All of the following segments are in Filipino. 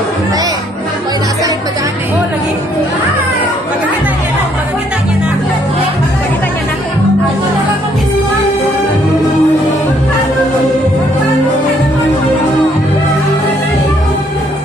Eh, may nasaan pa dyan eh. Oh, lagi. Pagkakita niya na. Pagkakita niya na. Pagkakita niya na.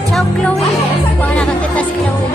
Ciao, Chloe. Wala ka kita si Chloe.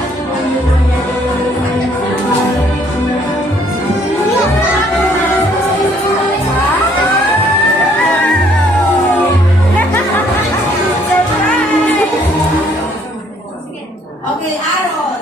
Okay, Aaron.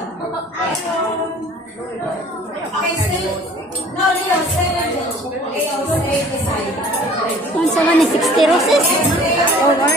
Okay, still. No, Leo, stay with me. Okay, I'll stay beside. Kung sa man 60 roses? Oh, why?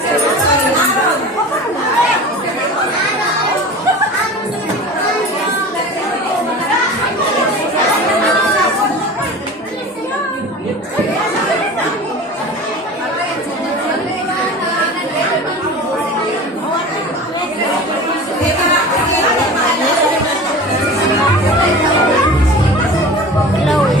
Chloe.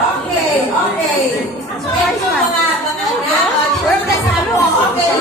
Okay, okay. Ito mga word na sa mo. Okay,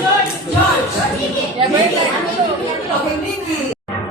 George. Okay, Vicky. Okay.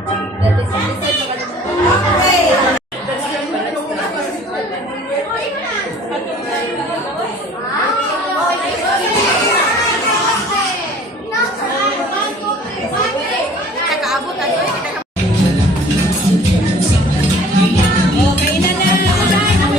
Kakaabot na yun.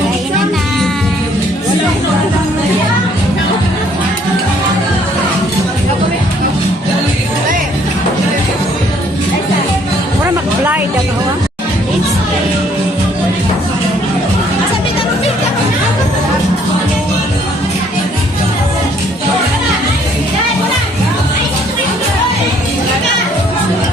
Kainan na. Mura mag-glide ang hawa.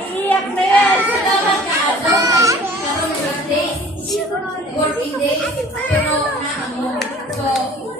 Iiyak na yan. Salamat ka. Working days, pero naamo. So,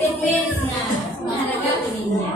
it means na mahalaga ko niya.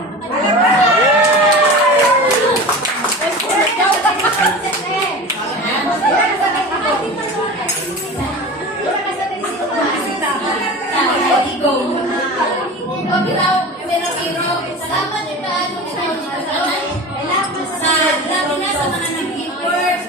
Salamat din ka sa grabe na sa mga nag-work,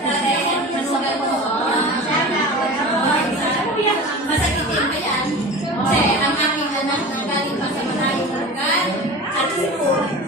masakitin ba yan? Kasi ang aking anak na galing pa sa malayong lugar at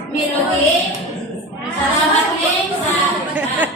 Melody, salamat din sa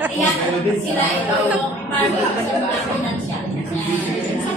tiyak sila ito financial.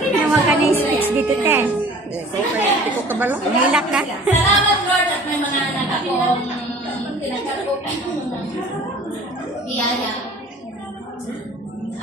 Nawa ka na yung speech dito, te. Hindi ko kabalo. Hilak ka. Salamat Lord at may mga anak akong pinagkakupan ng biyaya.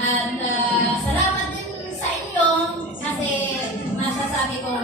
At salamat din sa inyo kasi masasabi ko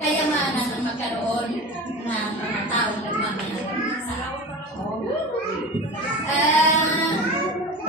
kayamanan ang magkaroon ng mga taong nagmamahal sa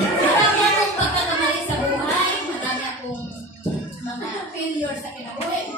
marami akong pagkakamali sa buhay, marami akong mga failure sa kinabuhi.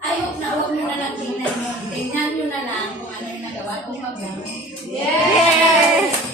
Ayok na huwag nyo na lang tingnan nyo na lang kung ano yung nagawa kong mabuti. Yes!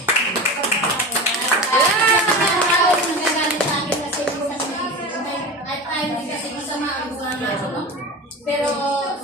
Pero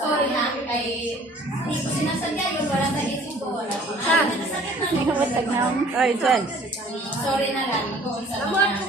sorry ha, kay hindi ko sinasadya yung wala sa isip ko. Wala ko. Nasakit na May kamatag na ako. Ay, dyan. sorry na lang kung sa mga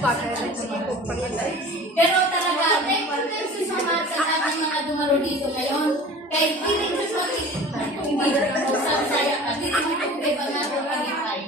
pero talaga, thank you so much sa lahat ng mga dumaro dito ngayon. Kay piling ko sa hindi ko sa saya ka. Piling ko kay Bangato Pagipay.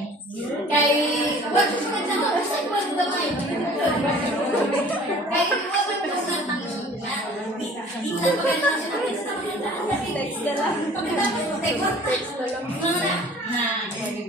Kay wag ko sa mga sa wag damay. Kay wag ko sa di na maganda sa text na lang. Kay text na lang. Na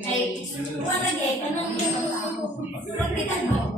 kay wala kay kanang pagpitan mo.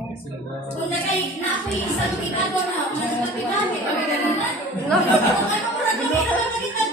Kung nakay na ako isang pikago na, mas kapitami kami ganun na. Ano ko na kami na kita.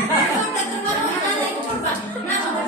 Ano ko na nanay ko pa. Na ako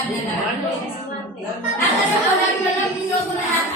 Ang ano ko, naglalang din ako lahat.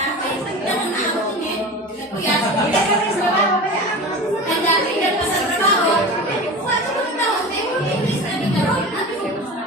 Ganun na ako din. Kuya, ang dami na pa sa trabaho. Kuha ko ng tao, may mga sabi ka ron.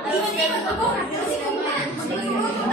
Iwan ako. Kasi kung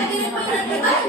tagilan ko yung trabaho.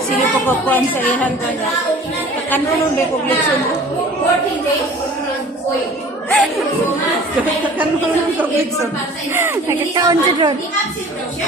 Sige po ko kuan sa ihan ko na. Kanunon ba ko glitson? 14 days. Uy. Kanunon ko glitson. Nagkataon siya doon. I-absent daw siya.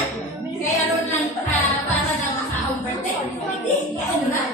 Kaya ron lang para daw makaong birthday. Hindi, ano na.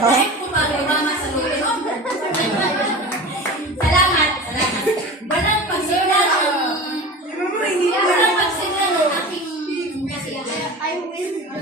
Dahil po ba, mama sa lupin mo. Salamat. Walang pagsimula ng aking kasiyahan.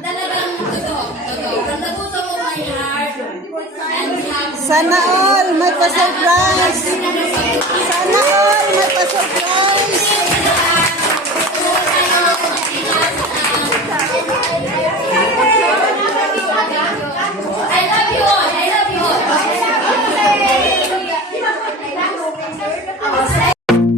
Talagang totoo. From the bottom of my heart. Sana all may pa-surprise. Sana all may pa-surprise.